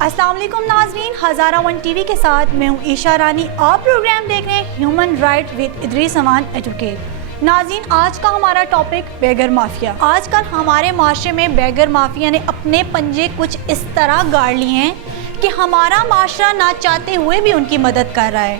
السلام علیکم ناظرین، ہزارہ ون ٹی وی کے ساتھ میں ہوں عیشا رانی. آپ پروگرام دیکھ رہے ہیں ہیومن رائٹ ود ادریس امان ایڈوکیٹ. ناظرین، آج کا ہمارا ٹاپک بیگر مافیا. آج کل ہمارے معاشرے میں بیگر مافیا نے اپنے پنجے کچھ اس طرح گاڑ لیے ہیں کہ ہمارا معاشرہ نہ چاہتے ہوئے بھی ان کی مدد کر رہا ہے،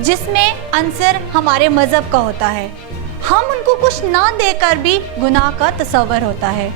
جس میں عنصر ہمارے مذہب کا ہوتا ہے. ہم ان کو کچھ نہ دے کر بھی گناہ کا تصور ہوتا ہے.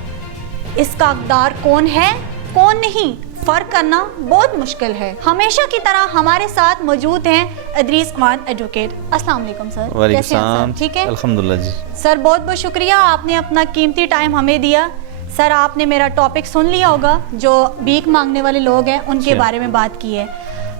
اس کا حقدار کون ہے کون نہیں، فرق کرنا بہت مشکل ہے. ہمیشہ کی طرح ہمارے ساتھ موجود ہیں ادریس امان ایڈوکیٹ. السلام علیکم سر. کیسے ہیں سر؟ ٹھیک ہے الحمدللہ جی. سر بہت بہت شکریہ، آپ نے اپنا قیمتی ٹائم ہمیں دیا. سر آپ نے میرا ٹاپک سن لیا ہوگا، جو بھیک مانگنے والے لوگ ہیں ان کے بارے میں بات کی ہے.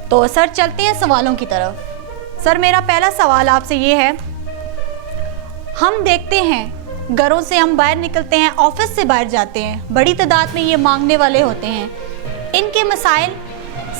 تو سر چلتے ہیں سوالوں کی طرف. سر میرا پہلا سوال آپ سے یہ ہے، ہم دیکھتے ہیں گھروں سے ہم باہر نکلتے ہیں، آفس سے باہر جاتے ہیں، بڑی تعداد میں یہ مانگنے والے ہوتے ہیں. ان کے مسائل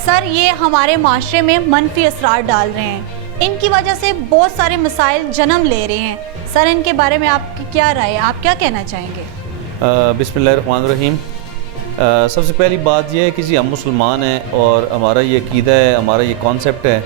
سر یہ ہمارے معاشرے میں منفی اثرات ڈال رہے ہیں. ان کی وجہ سے بہت سارے مسائل جنم لے رہے ہیں. سر ان کے بارے میں آپ کی کیا رائے ہے، آپ کیا کہنا چاہیں گے؟ بسم اللہ الرحمن الرحیم. سب سے پہلی بات یہ ہے کہ جی ہم مسلمان ہیں اور ہمارا یہ عقیدہ ہے، ہمارا یہ کانسیپٹ ہے،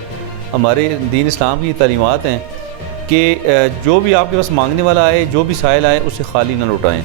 ہمارے دین اسلام کی تعلیمات ہیں کہ جو بھی آپ کے پاس مانگنے والا آئے، جو بھی سائل آئے، اسے خالی نہ لوٹائیں.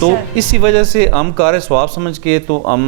تو اسی وجہ سے ہم کار ثواب سمجھ کے تو ہم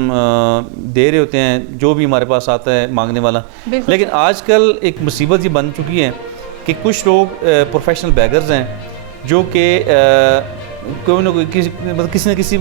دے رہے ہوتے ہیں جو بھی ہمارے پاس آتا ہے مانگنے والا. لیکن آج کل ایک مصیبت یہ بن چکی ہے کہ کچھ لوگ پروفیشنل بیگرز ہیں جو کہ کوئی نہ کوئی کسی نہ کسی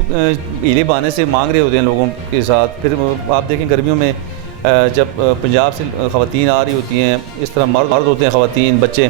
ہیلے بہانے سے مانگ رہے ہوتے ہیں لوگوں کے ساتھ. پھر آپ دیکھیں گرمیوں میں جب پنجاب سے خواتین آ رہی ہوتی ہیں، اس طرح مرد ہوتے ہیں، خواتین، بچے،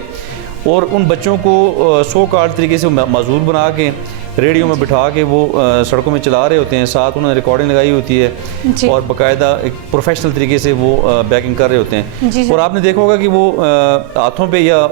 اور ان بچوں کو سو کارڈ طریقے سے معذور بنا کے ریڈیو میں بٹھا کے وہ سڑکوں میں چلا رہے ہوتے ہیں. ساتھ انہوں نے ریکارڈنگ لگائی ہوتی ہے اور باقاعدہ ایک پروفیشنل طریقے سے وہ بیکنگ کر رہے ہوتے ہیں. اور آپ نے دیکھا ہوگا کہ وہ ہاتھوں پہ یا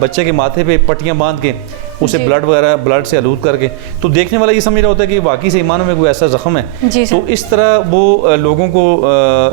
بچے کے ماتھے پہ پٹیاں باندھ کے اسے بلڈ سے آلود کر کے، تو دیکھنے والا یہ سمجھ رہا ہوتا ہے کہ واقعی سے ایمانوں میں کوئی ایسا زخم ہے. تو اس طرح وہ لوگوں کو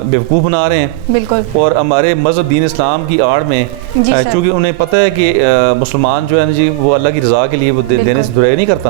بیوقوف بنا رہے ہیں. بالکل. اور ہمارے مذہب دین اسلام کی آڑ میں چونکہ انہیں پتہ ہے کہ مسلمان جو ہے جی وہ اللہ کی رضا کے لیے وہ دینے سے درائے نہیں کرتا،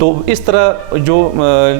تو اس طرح جو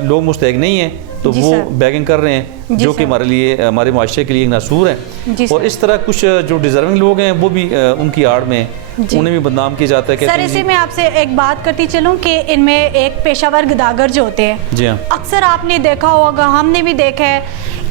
لوگ مستحق نہیں ہیں تو وہ بیگنگ کر رہے ہیں، جو کہ ہمارے لیے، ہمارے معاشرے کے لیے ایک ناسور ہے. اور اس طرح کچھ جو ڈیزرونگ لوگ ہیں وہ بھی ان کی آڑ میں انہیں بھی بدنام کیا جاتا ہے. سر اسی میں آپ سے ایک بات کرتی چلوں کہ ان میں ایک پیشہ ور گداگر جو ہوتے ہیں، جی ہاں، اکثر آپ نے دیکھا ہوگا، ہم نے بھی دیکھا ہے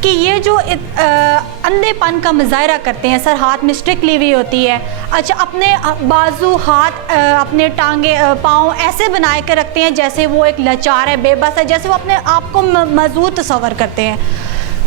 کہ یہ جو اندھے پن کا مظاہرہ کرتے ہیں. سر ہاتھ میں اسٹک لی ہوئی ہوتی ہے، اچھا اپنے بازو، ہاتھ، اپنے ٹانگیں، پاؤں ایسے بنا کے رکھتے ہیں جیسے وہ ایک لاچار ہے، بے بس ہے، جیسے وہ اپنے آپ کو معذور تصور کرتے ہیں.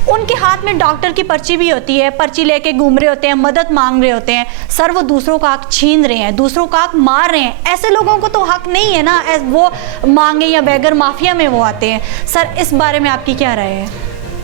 ان کے ہاتھ میں ڈاکٹر کی پرچی بھی ہوتی ہے، پرچی لے کے گھوم رہے ہوتے ہیں، مدد مانگ رہے ہوتے ہیں. سر وہ دوسروں کا حق چھین رہے ہیں، دوسروں کا حق مار رہے ہیں. ایسے لوگوں کو تو حق نہیں ہے نا وہ مانگے، یا بیگر مافیا میں وہ آتے ہیں. سر اس بارے میں آپ کی کیا رائے ہے؟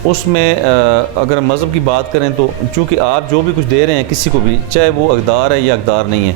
اس میں اگر ہم مذہب کی بات کریں تو چونکہ آپ جو بھی کچھ دے رہے ہیں کسی کو بھی، چاہے وہ حقدار ہے یا حقدار نہیں ہے،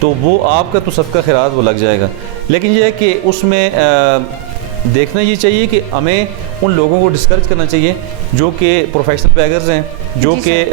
تو وہ آپ کا تو صدقہ خیرات وہ لگ جائے گا. لیکن یہ ہے کہ اس میں دیکھنا یہ چاہیے کہ ہمیں ان لوگوں کو ڈسکریج کرنا چاہیے جو کہ پروفیشنل بیگرز ہیں، جو کہ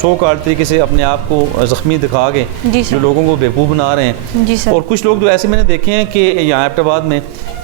سو کارڈ طریقے سے اپنے آپ کو زخمی دکھا کے جو لوگوں کو بیوقوف بنا رہے ہیں. اور کچھ لوگ تو ایسے میں نے دیکھے ہیں کہ یہاں ایبٹ آباد میں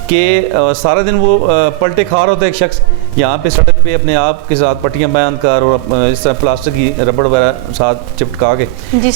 کہ سارا دن وہ پلٹے کھا رہا ہوتا ہے ایک شخص یہاں پہ سڑک پہ اپنے آپ کے ساتھ پٹیاں باندھ کر اور اس طرح پلاسٹک کی ربڑ وغیرہ ساتھ چپکا کے.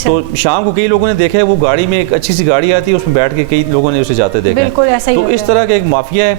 تو شام کو کئی لوگوں نے دیکھا ہے وہ گاڑی میں ایک اچھی سی گاڑی آتی ہے، اس میں بیٹھ کے کئی لوگوں نے اسے جاتے دیکھا ہے. تو اس طرح کا ایک مافیا ہے.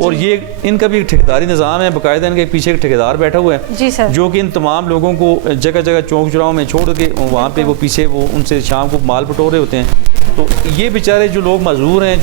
اور یہ ان کا بھی ایک ٹھیکیداری نظام ہے، باقاعدہ ان کے پیچھے ایک ٹھیکیدار بیٹھا ہوا ہے جو کہ ان تمام لوگوں کو جگہ جگہ چوک چوراہوں میں چھوڑ کے وہاں پہ وہ پیچھے وہ ان سے شام کو مال بٹور رہے ہوتے ہیں. تو یہ بیچارے جو لوگ معذور ہیں،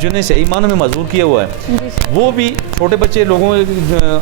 جنہیں صحیح معنوں میں معذور کیا ہوا ہے، وہ بھی چھوٹے بچے لوگوں،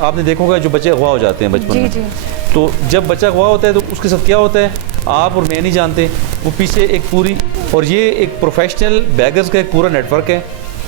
آپ نے دیکھا ہوگا جو بچے اغوا ہو جاتے ہیں بچپن میں. تو جب بچہ اغوا ہوتا ہے تو اس کے ساتھ کیا ہوتا ہے آپ اور میں نہیں جانتے. وہ پیچھے ایک پوری، اور یہ ایک پروفیشنل بیگرز کا ایک پورا نیٹ ورک ہے،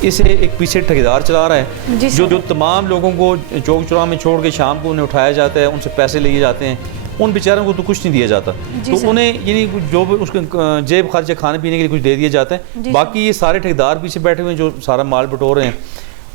اسے ایک پیچھے ٹھیکیدار چلا رہا ہے جو تمام لوگوں کو چوک چوراہے میں چھوڑ کے شام کو انہیں اٹھایا جاتا ہے، ان سے پیسے لیے جاتے ہیں. ان بیچاروں کو تو کچھ نہیں دیا جاتا، تو انہیں یعنی جو بھی اس کے جیب خرچ کھانے پینے کے لیے کچھ دے دیا جاتا ہے. باقی یہ سارے ٹھیکیدار پیچھے بیٹھے ہوئے ہیں جو سارا مال بٹور رہے ہیں.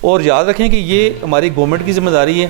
اور یاد رکھیں کہ یہ ہماری گورنمنٹ کی ذمہ داری ہے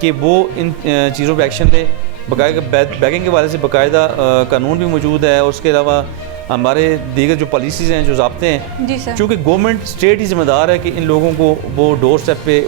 کہ وہ ان چیزوں پہ ایکشن لے. باقاعدہ بیگنگ کے حوالے سے باقاعدہ قانون بھی موجود ہے، اور اس کے علاوہ ہمارے دیگر جو پالیسیز ہیں جو ضابطے ہیں جی سر چونکہ گورنمنٹ اسٹیٹ ہی ذمہ دار ہے کہ ان لوگوں کو وہ ڈور اسٹیپ پہ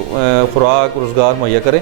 خوراک روزگار مہیا کرے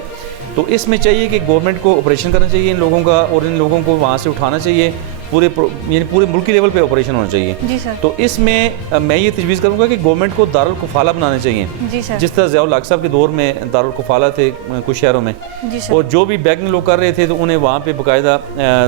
تو اس میں چاہیے کہ گورنمنٹ کو آپریشن کرنا چاہیے ان لوگوں کا اور ان لوگوں کو وہاں سے اٹھانا چاہیے یعنی پورے ملکی لیول پہ آپریشن ہونا چاہیے جی سر تو اس میں میں یہ تجویز کروں گا کہ گورنمنٹ کو دارالکفالہ بنانے چاہیے جی سر جس طرح ضیاء الحق صاحب کے دور میں دارالکفالہ تھے کچھ شہروں میں جی سر اور جو بھی بیگنگ لوگ کر رہے تھے تو انہیں وہاں پہ باقاعدہ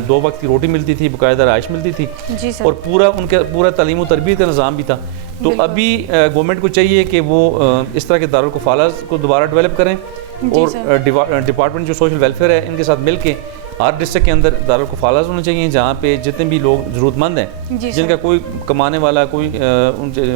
2 وقت کی روٹی ملتی تھی باقاعدہ رہائش ملتی تھی جی سر اور پورا ان کا پورا تعلیم و تربیت کا نظام بھی تھا تو ابھی گورنمنٹ کو چاہیے کہ وہ اس طرح کے دارالکفالہ کو دوبارہ ڈیولپ کریں اور ڈپارٹمنٹ جو سوشل ویلفیئر ہے ان کے ساتھ مل کے ہر ڈسٹرکٹ کے اندر دارالکفالہ ہونے چاہیے جہاں پہ جتنے بھی لوگ ضرورت مند ہیں جن کا کوئی کمانے والا کوئی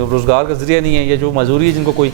روزگار کا ذریعہ نہیں ہے یا جو معذوری ہے جن کو کوئی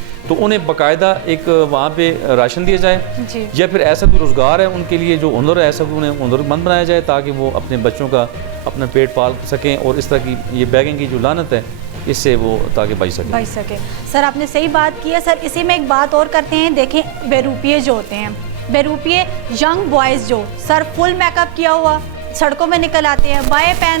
تو انہیں باقاعدہ ایک وہاں پہ راشن دیا جائے یا پھر ایسا کوئی روزگار ہے ان کے لیے جو ہنر ہے ایسا کوئی انہیں ہنر مند بنایا جائے تاکہ وہ اپنے بچوں کا اپنا پیٹ پال سکیں اور اس طرح کی یہ بیگنگ کی جو لعنت ہے اس سے وہ تاکہ بچ سکے سر آپ نے صحیح بات کی ہے سر اسی میں ایک بات اور کرتے ہیں دیکھیں بیروپیے جو ہوتے ہیں بیروپیے ینگ بوائز جو سر فل میک اپ کیا ہوا سڑکوں میں نکل آتے ہیں بائیں پہن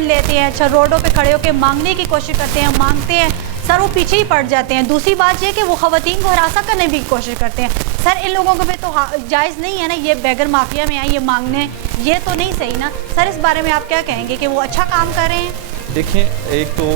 لیتے ہیں اچھا روڈوں پہ کھڑے ہو کے مانگنے کی کوشش کرتے ہیں مانگتے ہیں سر وہ پیچھے ہی پڑ جاتے ہیں دوسری بات یہ کہ وہ خواتین کو ہراساں کرنے کی کوشش کرتے ہیں سر ان لوگوں کو بھی تو جائز نہیں ہے نا یہ بیگر مافیا میں آئے یہ مانگنے یہ تو نہیں صحیح نا سر اس بارے میں آپ کیا کہیں گے کہ وہ اچھا کام کر رہے ہیں دیکھیں ایک تو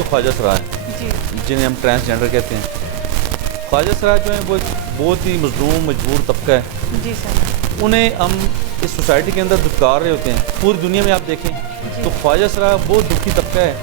خواجہ سرا ہے جی جنہیں ہم ٹرانسجینڈر کہتے ہیں خواجہ سرا جو ہیں وہ ایک بہت ہی مظلوم مجبور طبقہ ہے جی سر انہیں ہم اس سوسائٹی کے اندر دھتکار رہے ہوتے ہیں پوری دنیا میں آپ دیکھیں تو خواجہ سرا بہت دکھی طبقہ ہے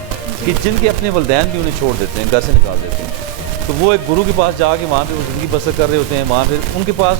کہ جن کے اپنے والدین بھی انہیں چھوڑ دیتے ہیں گھر سے نکال دیتے ہیں تو وہ ایک گرو کے پاس جا کے وہاں پہ وہ زندگی بسر کر رہے ہوتے ہیں وہاں پہ ان کے پاس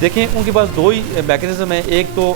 دیکھیں ان کے پاس 2 ہی میکینزم ہیں ایک تو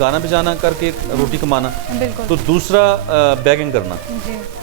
گانا بجانا کر کے روٹی کمانا تو دوسرا بیگنگ کرنا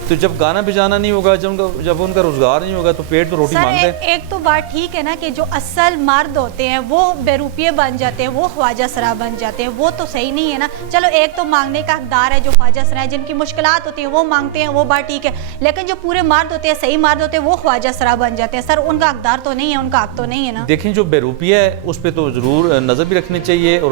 تو جب گانا بجانا نہیں ہوگا جب ان کا روزگار نہیں ہوگا تو پیٹ تو روٹی مانگتا ہے ایک تو بات ٹھیک ہے نا کہ جو اصل مرد ہوتے ہیں وہ بیروپیے بن جاتے ہیں وہ خواجہ سرا بن جاتے ہیں وہ تو صحیح نہیں ہے نا چلو ایک تو مانگنے کا حقدار ہے جو خواجہ سرا ہے جن کی مشکلات ہوتی ہیں وہ مانگتے ہیں وہ بات ٹھیک ہے لیکن جو پورے مرد ہوتے ہیں صحیح مرد ہوتے ہیں وہ خواجہ سرا بن جاتے ہیں سر ان کا حقدار تو نہیں ہے ان کا حق تو نہیں ہے نا دیکھیں جو بیروپیہ ہے اس پہ تو ضرور نظر بھی رکھنی چاہیے اور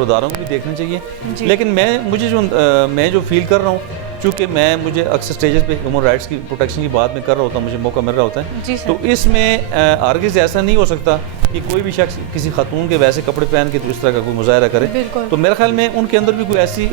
اداروں کو بھی دیکھنا چاہیے لیکن میں جو فیل کر رہا ہوں چونکہ مجھے اکثر سٹیجز پہ ہیومن رائٹس کی پروٹیکشن کی بات میں کر رہا ہوتا ہوں مجھے موقع مل رہا ہوتا ہے تو اس میں ہرگز ایسا نہیں ہو سکتا کہ کوئی بھی شخص کسی خاتون کے ویسے کپڑے پہن کے تو اس طرح کا کوئی مظاہرہ کرے تو میرے خیال میں ان کے اندر بھی کوئی ایسی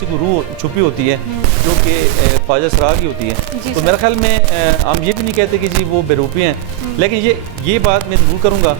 کوئی روح چھپی ہوتی ہے جو کہ خواجہ سرا کی ہوتی ہے تو میرے خیال میں ہم یہ بھی نہیں کہتے کہ جی وہ بیروپی ہیں لیکن یہ بات میں ضرور کروں گا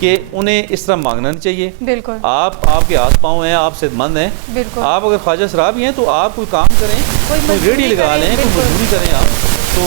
کہ انہیں اس طرح مانگنا نہیں چاہیے بالکل آپ کے ہاتھ پاؤں ہیں آپ صحت مند ہیں آپ اگر خواجہ سرا بھی ہیں تو آپ کوئی کام کریں کوئی ریڑھی لگا لیں کوئی مزدوری کریں آپ تو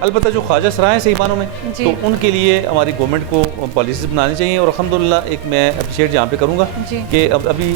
البتہ جو خواجہ سرا ہیں صحیح معنوں میں تو ان کے لیے ہماری گورنمنٹ کو پالیسیز بنانی چاہیے اور الحمدللہ ایک میں اپریشیٹ یہاں پہ کروں گا کہ ابھی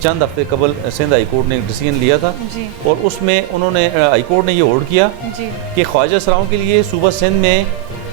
چند ہفتے قبل سندھ ہائی کورٹ نے ایک ڈیسیژن لیا تھا اور اس میں انہوں نے ہائی کورٹ نے یہ ہولڈ کیا کہ خواجہ سراؤں کے لیے صوبہ سندھ میں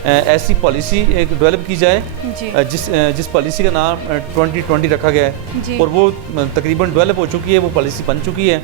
ایسی پالیسی ڈیولپ کی جائے جس پالیسی کا نام 2020 رکھا گیا ہے اور وہ تقریباً ڈیولپ ہو چکی ہے وہ پالیسی بن چکی ہے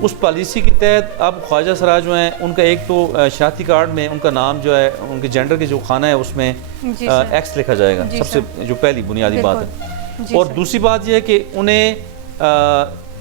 اس پالیسی کے تحت اب خواجہ سرا جو ہیں ان کا ایک تو شناختی کارڈ میں ان کا نام جو ہے ان کے جینڈر کے جو خانہ ہے اس میں ایکس لکھا جائے گا سب سے جو پہلی بنیادی بات ہے اور دوسری بات یہ ہے کہ انہیں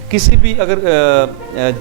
کسی بھی اگر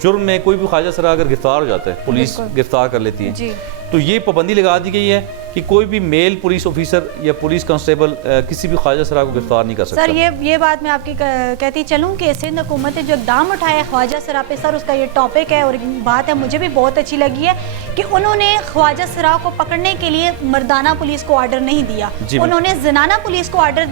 جرم میں کوئی بھی خواجہ سرا اگر گرفتار ہو جاتا ہے پولیس گرفتار کر لیتی ہے تو یہ پابندی لگا دی گئی ہے کہ کوئی بھی میل پولیس آفیسر یا پولیس کانسٹیبل کسی بھی خواجہ سرا کو گرفتار نہیں کر سکتا سر یہ بات میں آپ کی کہتی چلوں کہ سندھ حکومت نے جو اقدام اٹھایا ہے خواجہ سرا پہ سر اس کا یہ ٹاپک ہے اور بات ہے مجھے بھی بہت اچھی لگی ہے کہ انہوں نے خواجہ سرا کو پکڑنے کے لیے مردانہ پولیس کو آرڈر نہیں دیا انہوں نے زنانہ پولیس کو آرڈر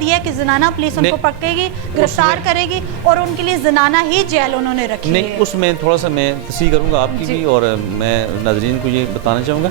دیا کہ زنانہ پولیس ان کو پکڑے گی گرفتار کرے گی اور ان کے لیے زنانہ ہی جیل انہوں نے رکھی نہیں اس میں تھوڑا سا میں تصحیح کروں گا آپ کی بھی اور میں ناظرین کو یہ بتانا چاہوں گا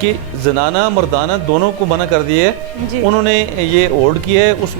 کہ زنانہ مردانہ دونوں کو منع کر دیا ہے انہوں نے یہ ہولڈ کیا ہے اس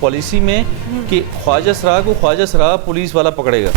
پالیسی میں کہ خواجہ سرا کو خواجہ سرا پولیس والا پکڑے گا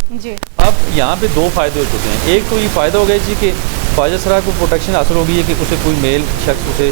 اب یہاں پہ 2 فائدے ہو چکے ہیں ایک تو یہ فائدہ ہو گیا جی کہ خواجہ سرا کو پروٹیکشن حاصل ہو گئی ہے کہ اسے کوئی میل شخص اسے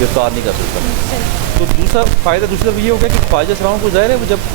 گرفتار نہیں کر سکتا تو دوسرا فائدہ دوسری طرف یہ ہوگا کہ خواجہ سراؤں کو ظاہر ہے جب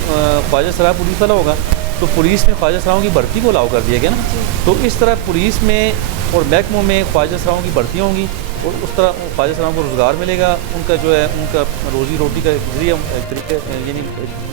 خواجہ سرا پولیس والا ہوگا تو پولیس میں خواجہ سراؤں کی بھرتی کو الاؤ کر دیا گیا نا تو اس طرح پولیس میں اور محکموں میں خواجہ سراؤں کی بھرتیاں ہوں گی اور اس طرح خواجہ سراؤں کو روزگار ملے گا ان کا جو ہے ان کا روزی روٹی کا ذریعہ طریقے یعنی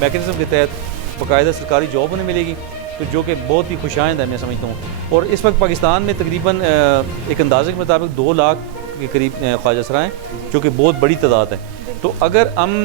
میکینزم کے تحت باقاعدہ سرکاری جاب انہیں ملے گی تو جو کہ بہت ہی خوشائند ہے میں سمجھتا ہوں. اور اس وقت پاکستان میں تقریباً ایک اندازے کے مطابق 2 لاکھ کے قریب خواجہ سرا ہیں, جو کہ بہت بڑی تعداد ہے. تو اگر ہم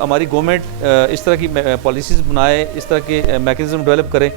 ہماری گورنمنٹ اس طرح کی پالیسیز بنائے, اس طرح کے میکینزم ڈیولپ کرے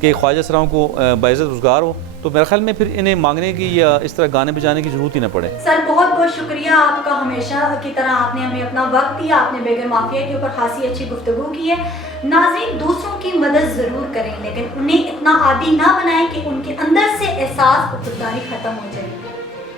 کہ خواجہ سراؤں کو باعزت روزگار ہو, تو میرے خیال میں پھر انہیں مانگنے کی یا اس طرح گانے بجانے کی ضرورت ہی نہ پڑے. سر بہت بہت شکریہ آپ کا, ہمیشہ کی طرح آپ نے ہمیں اپنا وقت دیا, آپ نے بیگر مافیا کے اوپر خاصی اچھی گفتگو کی ہے. ناظرین, دوسروں کی مدد ضرور کریں لیکن انہیں اتنا عادی نہ بنائیں کہ ان کے اندر سے احساس خودداری ختم ہو جائے.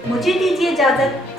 مجھے دیجیے اجازت.